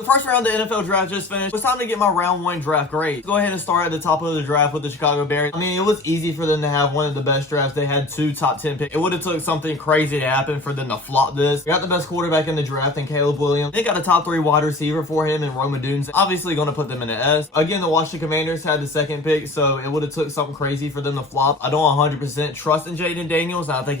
The first round of the NFL draft just finished. It's time to get my round 1 draft grade. Go ahead and start at the top of the draft with the Chicago Bears. I mean, it was easy for them to have one of the best drafts. They had 2 top 10 picks. It would have took something crazy to happen for them to flop this. They got the best quarterback in the draft in Caleb Williams. They got a top 3 wide receiver for him in Rome Odunze. Obviously going to put them in an S. Again, the Washington Commanders had the 2nd pick, so it would have took something crazy for them to flop. I don't 100% trust in Jaden Daniels. I think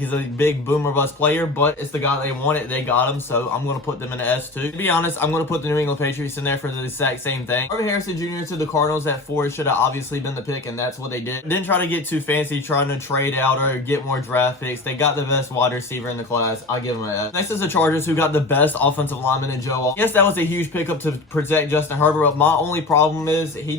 he's a big boomer bust player, but it's the guy they wanted. They got him, so I'm going to put them in an S too. To be honest, I'm going to put the New England Patriots in there for the exact same thing. Marvin Harrison Jr. to the Cardinals at 4 should have obviously been the pick, and that's what they did. Didn't try to get too fancy trying to trade out or get more draft picks. They got the best wide receiver in the class. I give them an F. Next is the Chargers, who got the best offensive lineman in Joe Alt. Yes, that was a huge pickup to protect Justin Herbert, but my only problem is he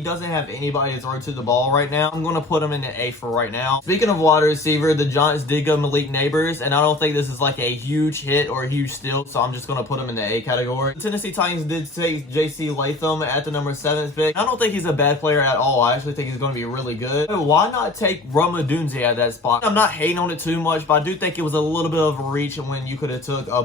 doesn't have anybody to throw to the ball right now. I'm going to put him in the A for right now. Speaking of wide receiver, the Giants did go Malik Neighbors, and I don't think this is like a huge hit or a huge steal, so I'm just going to put him in the A category. The Tennessee Titans did take J.C. Latham at the number 7th pick. I don't think he's a bad player at all. I actually think he's going to be really good. But why not take Rome Odunze at that spot? I'm not hating on it too much, but I do think it was a little bit of a reach when you could have took a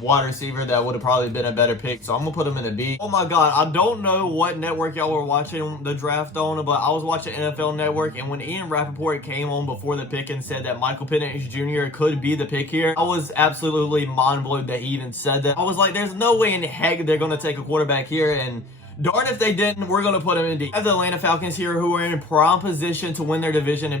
wide receiver that would have probably been a better pick, so I'm going to put him in a B. Oh my god, I don't know what network y'all were watching the draft on, but I was watching NFL Network, and when Ian Rappaport came on before the pick and said that Michael Penix Jr. could be the pick here, I was absolutely mind blown that he even said that. I was like, there's no way in heck they're going to take a quarterback here, and darn if they didn't, we're going to put them in D. I have the Atlanta Falcons here, who are in prime position to win their division and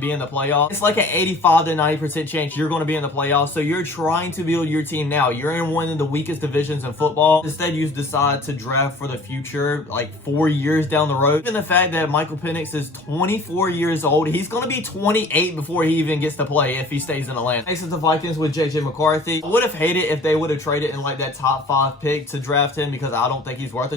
be in the playoffs. It's like an 85 to 90% chance you're going to be in the playoffs, so you're trying to build your team now. You're in one of the weakest divisions in football. Instead, you decide to draft for the future, like 4 years down the road. Even the fact that Michael Penix is 24 years old, he's going to be 28 before he even gets to play if he stays in Atlanta. Next is the Vikings with J.J. McCarthy. I would have hated if they would have traded in like that top 5 pick to draft him, because I don't think he's worth a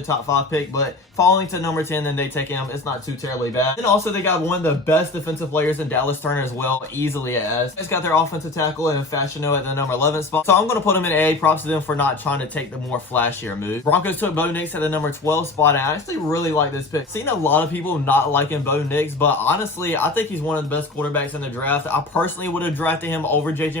top 5 pick, but falling to number 10 and they take him, it's not too terribly bad. And also they got one of the best defensive players in Dallas Turner as well, easily at S. It's got their offensive tackle in Fashiono at the number 11 spot, so I'm going to put him in A. Props to them for not trying to take the more flashier move. Broncos took Bo Nix at the number 12 spot, and I actually really like this pick. Seen a lot of people not liking Bo Nix, but honestly, I think he's one of the best quarterbacks in the draft. I personally would have drafted him over J.J.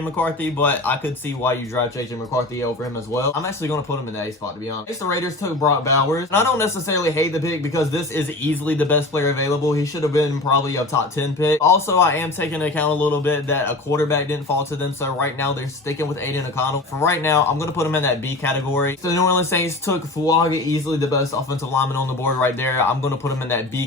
McCarthy, but I could see why you draft J.J. McCarthy over him as well. I'm actually going to put him in the A spot, to be honest. Next, the Raiders took Brock Bowers, and I don't necessarily hate the pick because this is easily the best player available. He should have been probably a top 10 pick. Also, I am taking into account a little bit that a quarterback didn't fall to them, so right now they're sticking with Aiden O'Connell. For right now, I'm going to put him in that B category. So the New Orleans Saints took Fuaga, easily the best offensive lineman on the board right there. I'm going to put him in that B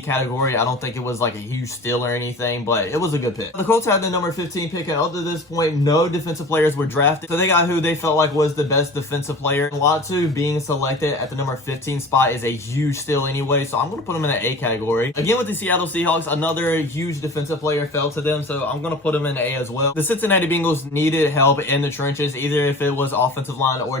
category. I don't think it was like a huge steal or anything, but it was a good pick. The Colts had the number 15 pick, and up to this point, no defensive players were drafted. So they got who they felt like was the best defensive player. Latu being selected at the number 15 spot is a huge steal anyway, so I'm going to put him in that A category. Again, with the Seattle Seahawks, another huge defensive player fell to them, so I'm going to put him in A as well. The Cincinnati Bengals needed help in the trenches, either if it was offensive line or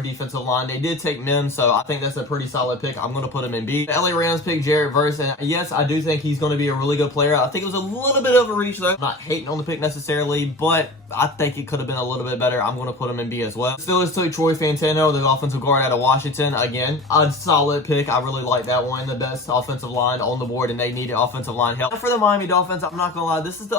defensive line. They did take Mims, so I think that's a pretty solid pick. I'm going to put him in B. The LA Rams picked Jared Verse, and yes, I do think he's going to be a really good player. I think it was a little bit of a reach, though. I'm not hating on the pick necessarily, but I think it could have been a little bit better. I'm going to put him in B as well. The Steelers took Troy Fantano, the offensive guard out of Washington. Again, a solid pick. I really like that one. The best offensive line on the board, and they needed offensive line help. And for the Miami Dolphins, I'm not gonna lie, this is the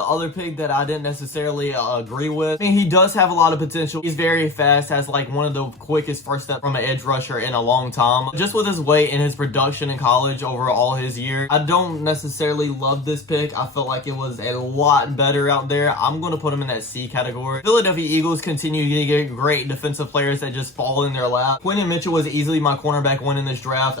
other pick that I didn't necessarily agree with. I mean, he does have a lot of potential. He's very fast, has like one of the quickest first step from an edge rusher in a long time. Just with his weight and his production in college over all his years, I don't necessarily love this pick. I felt like it was a lot better out there. I'm gonna put him in that C category. Philadelphia Eagles continue to get great defensive players that just fall in their lap. Quentin Mitchell was easily my cornerback one in this draft.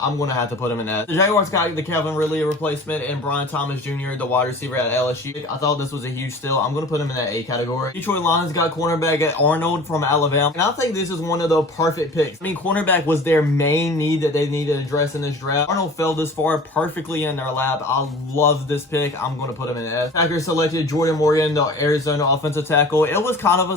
I'm gonna have to put him in that. The Jaguars got the Calvin Ridley replacement and Brian Thomas Jr., the wide receiver at LSU. I thought this was a huge steal. I'm going to put him in that A category. Detroit Lions got cornerback at Arnold from Alabama, and I think this is one of the perfect picks. I mean, cornerback was their main need that they needed to address in this draft. Arnold fell this far perfectly in their lap. I love this pick. I'm going to put him in S. Packers selected Jordan Morgan, the Arizona offensive tackle. It was kind of a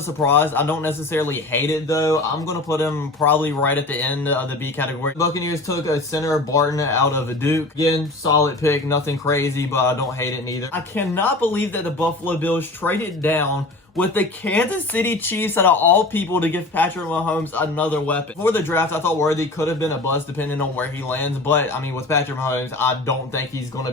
surprise. I don't necessarily hate it, though. I'm going to put him probably right at the end of the B category. Buccaneers took a center Barton out of Duke. Again, solid pick. Nothing crazy, but I don't hate it neither. I cannot believe that the Buffalo Bills traded down with the Kansas City Chiefs out of all people to give Patrick Mahomes another weapon. For the draft, I thought Worthy could have been a bust depending on where he lands, but I mean, with Patrick Mahomes, I don't think he's going to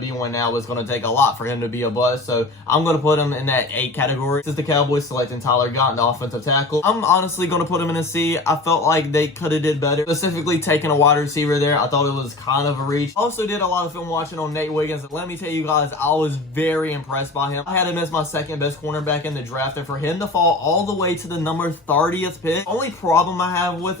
be one now. It's going to take a lot for him to be a bust, so I'm going to put him in that A category. Since the Cowboys selecting Tyler Gott, the offensive tackle, I'm honestly going to put him in a C. I felt like they could have did better, specifically taking a wide receiver there. I thought it was kind of a reach. Also did a lot of film watching on Nate Wiggins. Let me tell you guys, I was very impressed by him. I had him as my second best cornerback in the draft, and for him to fall all the way to the number 30th pick, only problem I have with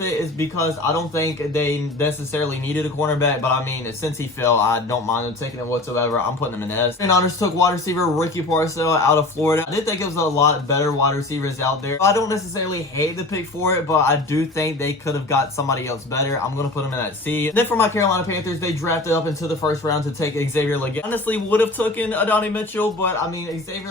it is because I don't think they necessarily needed a cornerback, but I mean, since he fell, I don't mind him taking it whatsoever. I'm putting him in S. And honors took wide receiver Ricky Parcell out of Florida. I did think it was a lot better wide receivers out there. I don't necessarily hate the pick for it, but I do think they could have got somebody else better. I'm going to put him in that C. And then for my Carolina Panthers, they drafted up into the first round to take Xavier Legette. Honestly, would have taken Adonai Mitchell, but I mean, Xavier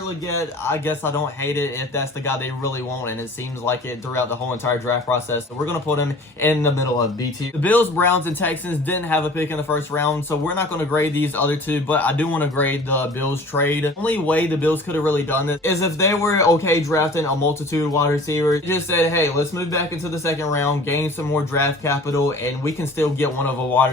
Legette, I guess I don't hate it if that's the guy they really want, and it seems like it throughout the whole entire draft process. So we're going to put him in the middle of BT. The Bills, Browns, and Texans didn't have a pick in the first round, so we're not going to grade these other two, but I do want to grade the Bills trade. The only way the Bills could have really done this is if they were okay drafting a multitude of wide receivers. They just said, hey, let's move back into the second round, gain some more draft capital, and we can still get one of the wide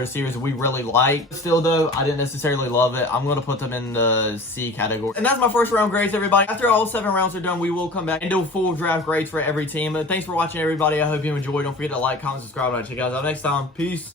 receivers we really like. Still though, I didn't necessarily love it. I'm going to put them in the C category. And that's my first round grades, everybody. After all 7 rounds are done, we will come back and do full draft grades for every team. Thanks for watching, everybody. I hope you enjoyed. Don't forget to like, comment, subscribe, and I'll check you guys out next time. Peace.